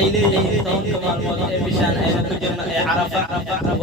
أيليه تون كمال موت بشان أي كجرنا عرفة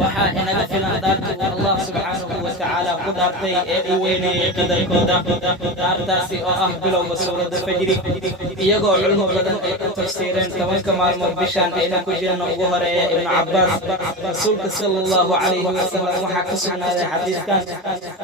وحا إنك فلان دارت الله سبحانه وتعالى قدرتي ويني قدر كودا دارتاسي أو بلو بسورة الفجر يقول علم بدن تفسيرين تون كمال موت بشان أي كجرنا وهر ابن عباس رسولك صلى الله عليه وسلم وحا كسرنا حديث كان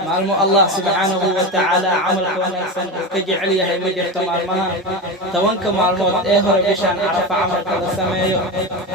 معلم الله سبحانه وتعالى عمل كونسن كجعليه هي مجرت مالمها توانك معلومات هر بشان عرف عمل كذا سمايو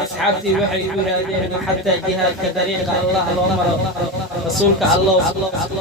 اصحابتي وحي يرادين حتى جهاد كطريق الله الامر رسولك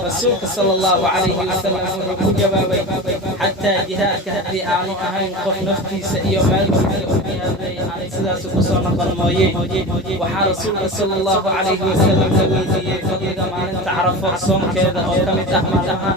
رسولك صلى الله عليه وسلم كجوابي حتى جهاد كهدي انو اهين قف نفتي سيو مالك sidaas ku soo noqon mooyee waxa rasuulka sallallahu alayhi wasallam weydiiyay fadliga maalinta Arafo soonkeeda oo kamid ah maalmaha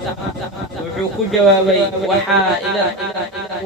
wuxuu ku jawaabay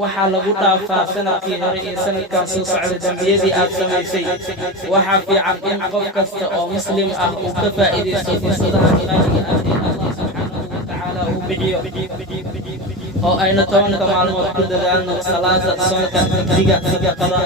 waxa lagu dhaafaa sanadkii hore iyo sanadkan soo socda dambiyadii aad samaysay waxa fiican in qof kasta oo muslim ah uu ka faa'iideysto fursadaha Ilaahay Allah subhanahu wa ta'ala uu bixiyo oo ayna tobanka maalmood ku dadaalno salaada soonka diga qada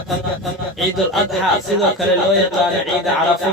ciid al-adha sidoo kale loo yaqaan ciid Arafo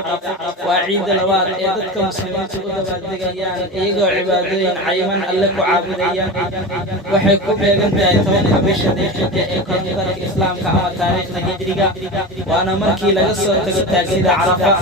waa ciid labaad ee dadka muslimiintu u dabaaldegayaan iyagoo cibaadooyin cayman alle ku caabudayaan waxay ku beegan tahay tobanka bisha Dhulxijja ee qandarka islaamka ama taariikhda hijriga waana markii laga soo tago taagida Arafa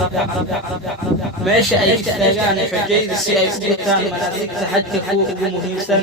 meesha ay istaagaan xujaydu si ay u gutaan manaasigta xajka kuwa ugu muhiimsan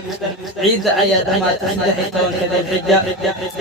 ciid ayaa dhamaatay 13 Dhulxijja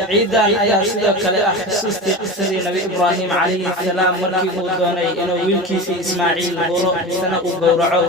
ciidan ayaa sidoo kale ah xusuustii qisadii nabi Ibraahim alayhi salaam markii uu doonay inuu wiilkiisa Ismaaciil goro sana uu gowraco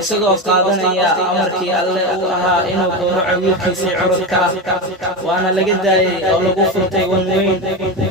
isagoo qaadanaya amarkii Alle uu ahaa inuu gowraco wiilkiisa curudka waana laga daayay oo lagu furtay weyn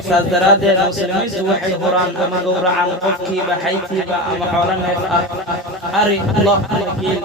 saas daraadeed muslimiintu waxay horaan ama gowracaan qofkiiba haytiiba ama xoolo neef ah ari lo geel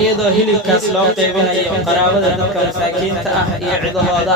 iyadoo hilibkaas loo qaybinayo qaraabada dadka masaakiinta ah iyo cidahooda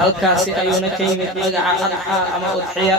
halkaasi ayuuna ka yimid magaca adxa ama udxiya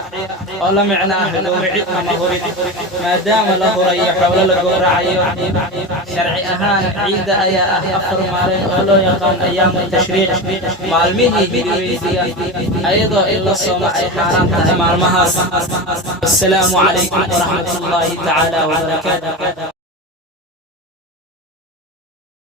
oo la micno ah gowracid ama hurid maadaama la hurayo xoolo la gowracayo sharci ahaan ciida ayaa ah 4 maalin oo loo yaqaan ayaam tashriiq maalmihii hijriga ayadoo ila sooma ay xaraan tahay maalmahaas assalaamu calaykum wa rahmatullaahi ta'ala wa barakaatuh